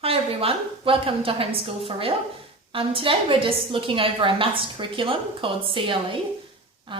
Hi everyone, welcome to Homeschool for Real. Today we're just looking over a maths curriculum called C.L.E.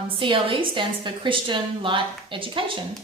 C.L.E. stands for Christian Light Education.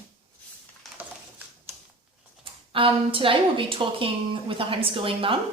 Today we'll be talking with a homeschooling mum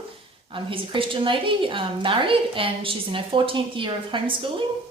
who's a Christian lady, married, and she's in her 14th year of homeschooling.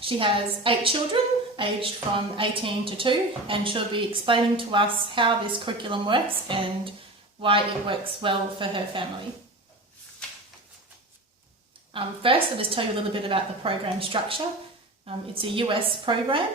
She has 8 children aged from 18 to 2, and she'll be explaining to us how this curriculum works and why it works well for her family. First, I'll just tell you a little bit about the program structure. It's a US program.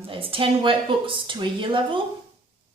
There's 10 workbooks to a year level,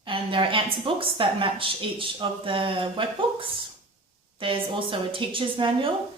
and there are answer books that match each of the workbooks. There's also a teacher's manual,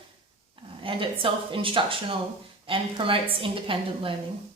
and it's self-instructional and promotes independent learning.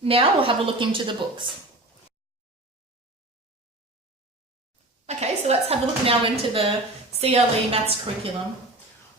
Now we'll have a look into the books. Okay, so let's have a look now into the C.L.E. maths curriculum.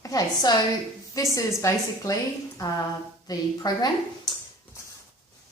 Okay, so this is basically the program.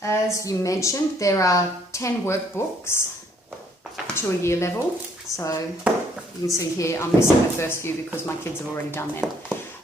As you mentioned, there are 10 workbooks to a year level. So you can see here, I'm missing the first few because my kids have already done them.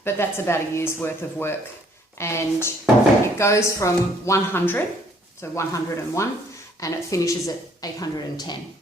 But that's about a year's worth of work. And it goes from 100, so 101, and it finishes at 810.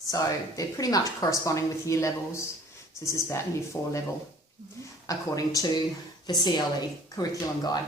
So they're pretty much corresponding with year levels. So this is about year 4 level, according to the C.L.E. curriculum guide.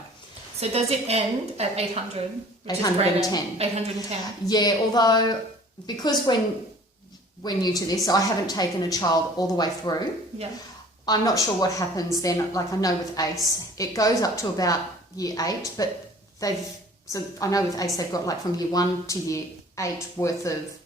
So does it end at 800? 810. 810. Yeah, although because when we're new to this, I haven't taken a child all the way through. Yeah. I'm not sure what happens then. Like I know with ACE, it goes up to about year 8, but so I know with ACE they've got like from year 1 to year 8 worth of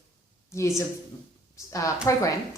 years of program,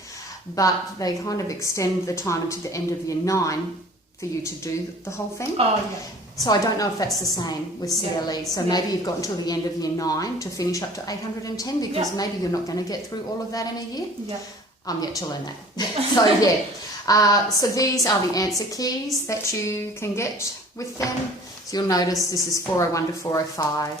but they kind of extend the time to the end of year 9 for you to do the whole thing. Oh, yeah. So I don't know if that's the same with C.L.E. Yeah. So maybe you've got until the end of year 9 to finish up to 810 because maybe you're not going to get through all of that in a year. Yeah. I'm yet to learn that. So yeah. So these are the answer keys that you can get with them. So you'll notice this is 401 to 405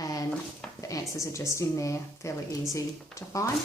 and the answers are just in there, fairly easy to find.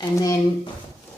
And then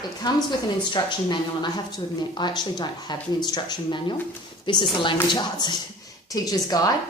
it comes with an instruction manual, and I have to admit, I actually don't have the instruction manual. This is the language arts teacher's guide,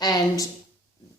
and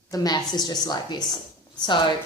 the maths is just like this. So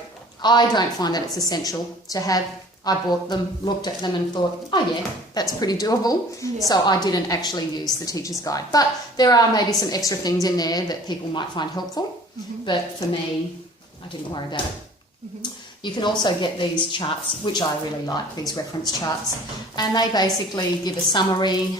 I don't find that it's essential to have. I bought them, looked at them and thought, oh yeah, that's pretty doable. Yeah. So I didn't actually use the teacher's guide. But there are maybe some extra things in there that people might find helpful. But for me, I didn't worry about it. You can also get these charts, which I really like, these reference charts. And they basically give a summary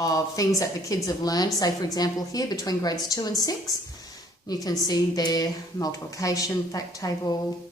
of things that the kids have learned. Say, for example, here between grades 2 and 6, you can see their multiplication fact table.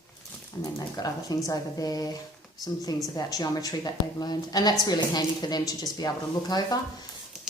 And then they've got other things over there, some things about geometry that they've learned. And that's really handy for them to just be able to look over.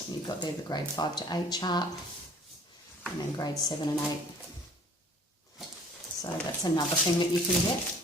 And you've got there the grade 5 to 8 chart, and then grades 7 and 8. So that's another thing that you can get.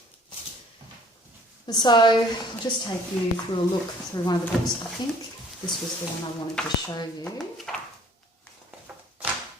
So I'll just take you through a look through one of the books. I think this was the one I wanted to show you.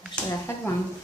Actually, I had one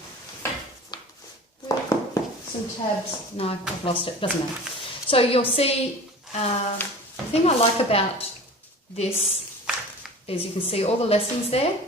with some tabs. No, I've lost it. Doesn't matter. So you'll see, the thing I like about this is you can see all the lessons there.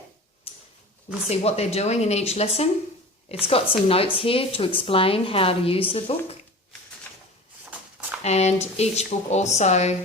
You can see what they're doing in each lesson. It's got some notes here to explain how to use the book. And each book also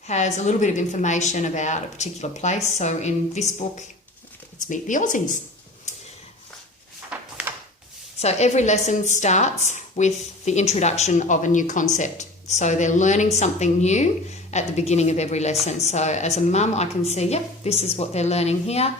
has a little bit of information about a particular place. So in this book, it's Meet the Aussies. So every lesson starts with the introduction of a new concept. So they're learning something new at the beginning of every lesson. So as a mum, I can see, yep, this is what they're learning here.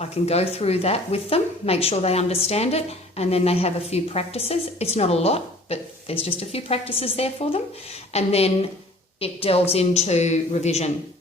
I can go through that with them, make sure they understand it, and then they have a few practices. It's not a lot, but there's just a few practices there for them. And then it delves into revision.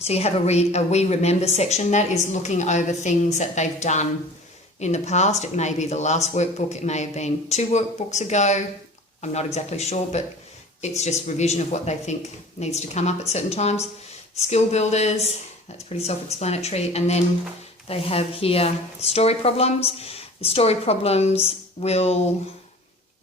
So you have a We Remember section. That is looking over things that they've done in the past. It may be the last workbook. It may have been 2 workbooks ago. I'm not exactly sure, but it's just revision of what they think needs to come up at certain times. Skill builders, that's pretty self-explanatory. And then they have here story problems. The story problems will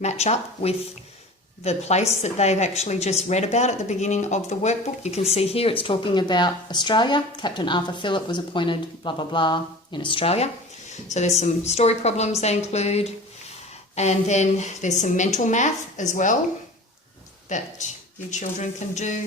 match up with the place that they've actually just read about at the beginning of the workbook. You can see here it's talking about Australia. Captain Arthur Phillip was appointed blah, blah, blah in Australia. So there's some story problems they include. And then there's some mental math as well that your children can do.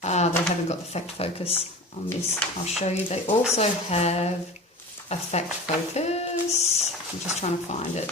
They haven't got the fact focus on this. I'll show you. They also have a fact focus. I'm just trying to find it.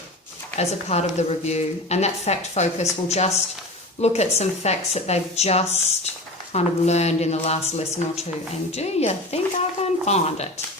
As a part of the review, and that fact focus will just look at some facts that they've just kind of learned in the last lesson or two. And do you think I can find it?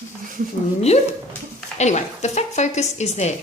Yep. Anyway, the fact focus is there.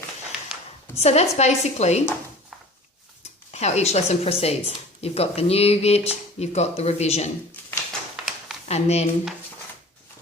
So that's basically how each lesson proceeds. You've got the new bit, you've got the revision, and then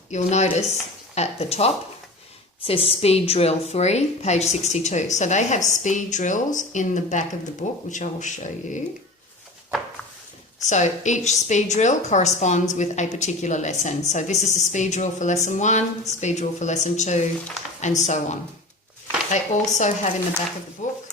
you'll notice at the top it says Speed Drill 3, page 62. So they have speed drills in the back of the book, which I will show you. So each speed drill corresponds with a particular lesson. So this is the speed drill for lesson 1, speed drill for lesson 2, and so on. They also have in the back of the book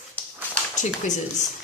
2 quizzes.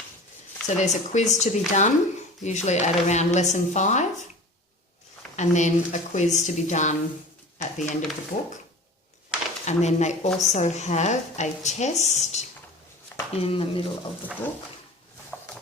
So there's a quiz to be done, usually at around lesson 5, and then a quiz to be done at the end of the book. And then they also have a test in the middle of the book.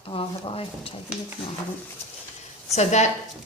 Oh, have I taken it? No, I haven't. So that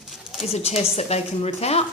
is a test that they can rip out.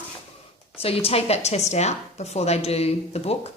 So you take that test out before they do the book.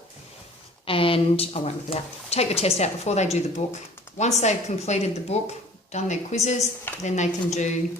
And I won't rip it out. Take the test out before they do the book. Once they've completed the book, done their quizzes, then they can do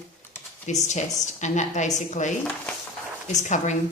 this test. And that basically is covering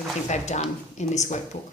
everything they've done in this workbook.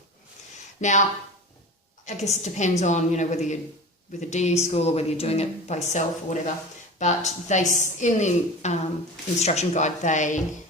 Now, I guess it depends on, whether you're with a DE school or whether you're doing it by self or whatever. But they, in the instruction guide, they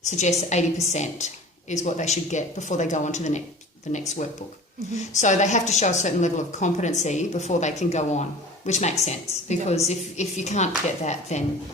suggest 80% is what they should get before they go on to the next workbook. Mm-hmm. So they have to show a certain level of competency before they can go on, which makes sense because if you can't get that, then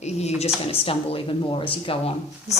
you're just going to stumble even more as you go on. Mm-hmm.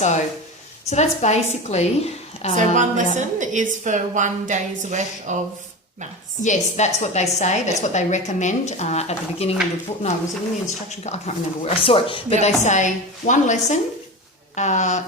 So that's basically... So one lesson is for 1 day's worth of maths? Yes, that's what they say. That's what they recommend at the beginning of the book. No, was it in the instruction guide? I can't remember where I saw it. But they say 1 lesson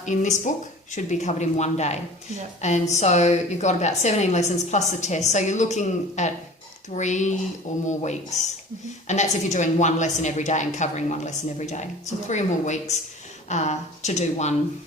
in this book should be covered in 1 day. Yeah. And so you've got about 17 lessons plus the test. So you're looking at 3 or more weeks. Mm-hmm. And that's if you're doing 1 lesson every day and covering 1 lesson every day. So 3 or more weeks to do 1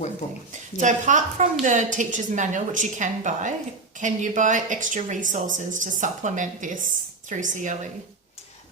workbook. So apart from the teacher's manual, which you can you buy extra resources to supplement this through C.L.E?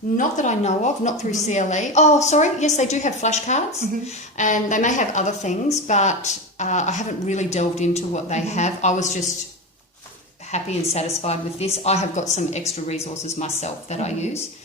Not that I know of, not through C.L.E. Oh, sorry, yes, they do have flashcards, and they may have other things, but I haven't really delved into what they have. I was just happy and satisfied with this. I have got some extra resources myself that I use.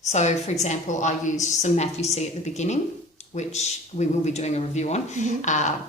So, for example, I used some Math You See at the beginning, which we will be doing a review on,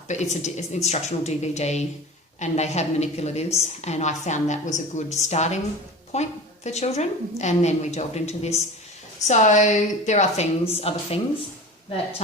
but it's an instructional DVD, and they have manipulatives, and I found that was a good starting point for children, and then we delved into this. So there are other things that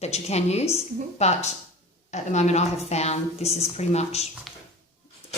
that you can use, but at the moment I have found this is pretty much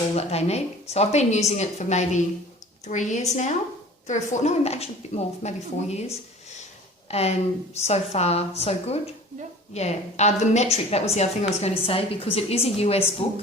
all that they need. So I've been using it for maybe 3 years now, 3 or 4, no, actually a bit more, maybe 4 years. And so far, so good. Yeah. The metric, that was the other thing I was going to say, because it is a US book,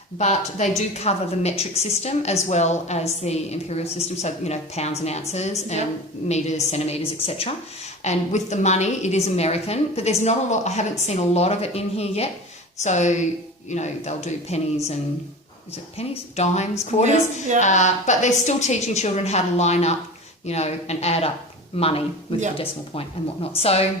but they do cover the metric system as well as the imperial system, so, pounds and ounces and metres, centimetres, etc. And with the money, it is American, but there's not a lot, I haven't seen a lot of it in here yet. So, they'll do pennies and, is it pennies? Dimes, quarters. But they're still teaching children how to line up, and add up money with the decimal point and whatnot. So,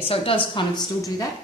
so it does kind of still do that.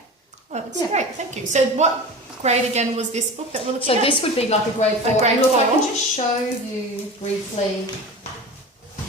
Oh, that's great, thank you. So what grade again was this book that we're looking at? So this would be like a grade 4. A grade look, 4. I can just show you briefly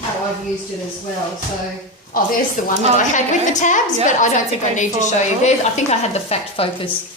how I've used it as well. So, there's the one that I had with the tabs, but I don't think I need to show you. I think I had the fact focus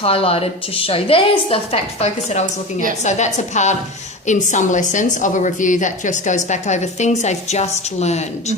highlighted to show you. There's the fact focus that I was looking at. So that's a part in some lessons of a review that just goes back over things they've just learned.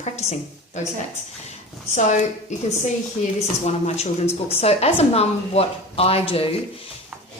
Practicing those facts. So you can see here, this is one of my children's books. So as a mum, what I do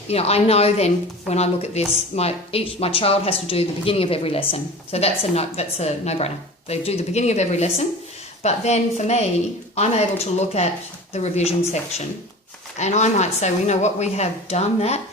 I know then when I look at this, my child has to do the beginning of every lesson. So that's a no-brainer. They do the beginning of every lesson. But then for me, I'm able to look at the revision section and I might say, well, you know what, we have done that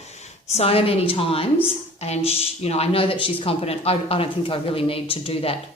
so many times and, I know that she's competent. I don't think I really need to do that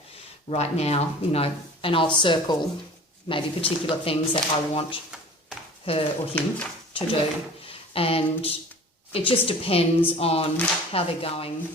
right now, and I'll circle maybe particular things that I want her or him to do. And it just depends on how they're going,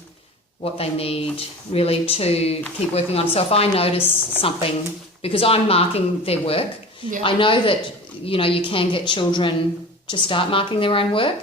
what they need really to keep working on. So if I notice something, because I'm marking their work, I know that, you can get children to start marking their own work,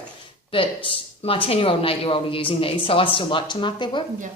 but my 10-year-old and 8-year-old are using these, so I still like to mark their work. Yeah.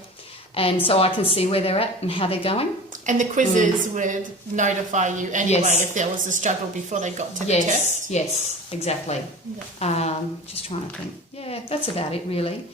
And so I can see where they're at and how they're going. And the quizzes would notify you anyway if there was a struggle before they got to the test? Yes, exactly. Yeah. Just trying to think. Yeah, that's about it really.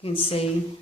You can see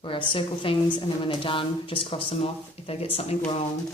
where I circle things and then when they're done, just cross them off. If they get something wrong,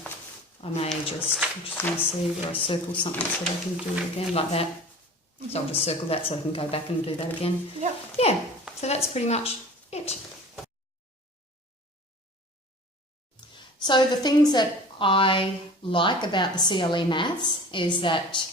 I may just want to see where I circle something so they can do it again, like that. Mm-hmm. So I'll just circle that so I can go back and do that again. Yep. Yeah, so that's pretty much it. So the things that I like about the C.L.E. maths is that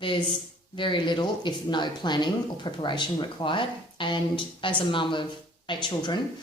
there's very little, if no, planning or preparation required. And as a mum of 8 children,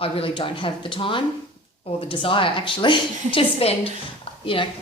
I really don't have the time or the desire actually to spend,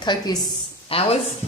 copious hours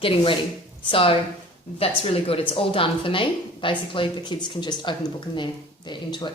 getting ready. So that's really good. It's all done for me. Basically, the kids can just open the book and they're into it.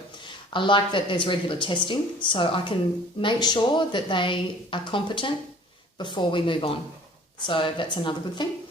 I like that there's regular testing, so I can make sure that they are competent before we move on. So that's another good thing.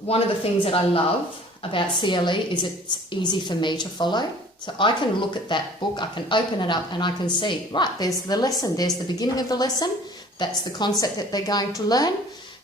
One of the things that I love about C.L.E. is it's easy for me to follow. So I can look at that book, I can open it up and I can see, right, there's the lesson, there's the beginning of the lesson, that's the concept that they're going to learn.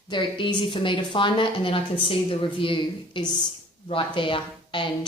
Very easy for me to find that, and then I can see the review is right there, and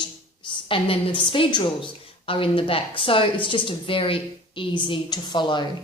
then the speed drills are in the back. So it's just a very easy to follow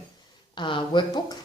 workbook.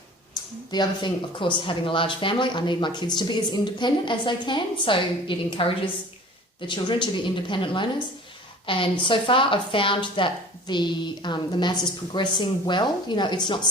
The other thing, of course, having a large family, I need my kids to be as independent as they can, so it encourages the children to be independent learners. And so far I've found that the maths is progressing well. It's not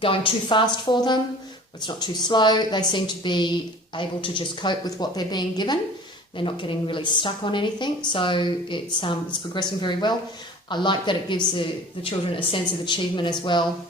going too fast for them, it's not too slow. They seem to be able to just cope with what they're being given. They're not getting really stuck on anything, so it's progressing very well. I like that it gives the children a sense of achievement as well,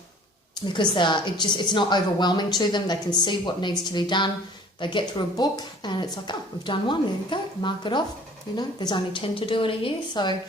because it's not overwhelming to them. They can see what needs to be done. They get through a book and it's like, oh, we've done one, there we go, mark it off. There's only 10 to do in a year, so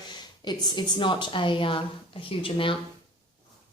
it's not a huge amount,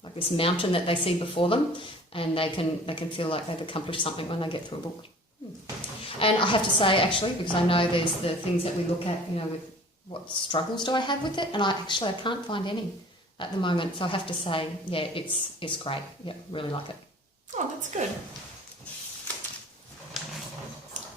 like this mountain that they see before them, and they can feel like they've accomplished something when they get through a book. And I have to say, actually, because I know there's the things that we look at, with what struggles do I have with it, and I can't find any at the moment. So I have to say, yeah, it's great. Yeah, really like it. Oh, that's good.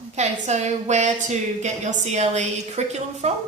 Okay, so where to get your C.L.E. curriculum from?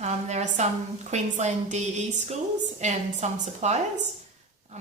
There are some Queensland DE schools and some suppliers.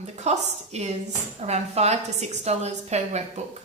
The cost is around $5 to $6 per workbook.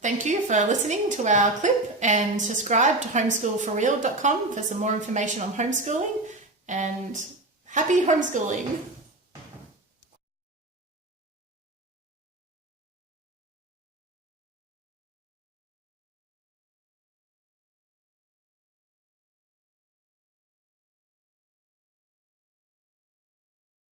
Thank you for listening to our clip, and subscribe to homeschoolforreal.com for some more information on homeschooling, and happy homeschooling!